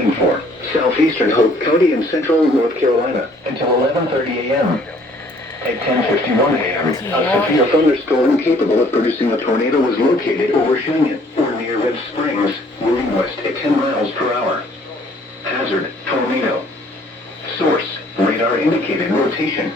heading for southeastern Hope County in central North Carolina until 11:30 a.m. At 10:51 a.m., a severe thunderstorm capable of producing a tornado was located over Cheyenne or near Red Springs, moving west at 10 miles per hour. Hazard, tornado. Source, radar indicated rotation.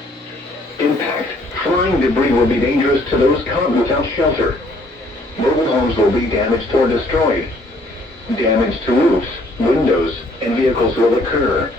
Impact, flying debris will be dangerous to those caught without shelter. Mobile homes will be damaged or destroyed. Damage to roofs, windows, and vehicles will occur.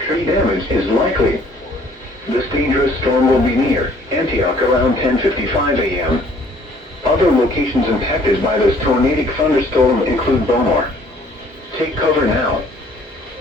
Tree damage is likely. This dangerous storm will be near Antioch around 10:55 a.m. Other locations impacted by this tornadic thunderstorm include Beaumont. Take cover now.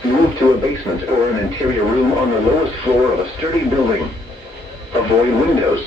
Move to a basement or an interior room on the lowest floor of a sturdy building. Avoid windows.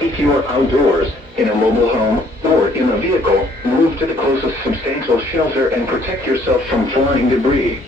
If you are outdoors, in a mobile home, or in a vehicle, move to the closest substantial shelter and protect yourself from flying debris.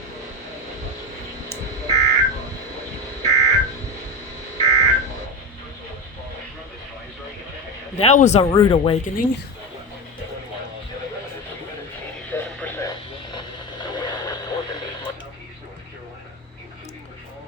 That was a rude awakening.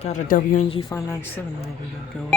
Got a WNG597 ready to go.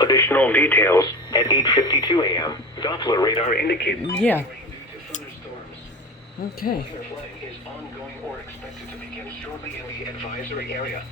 Additional details at 8:52 a.m. Doppler radar indicated. Yeah. Okay. Flight is ongoing or expected to begin shortly in the advisory area.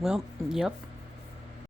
Well, yep.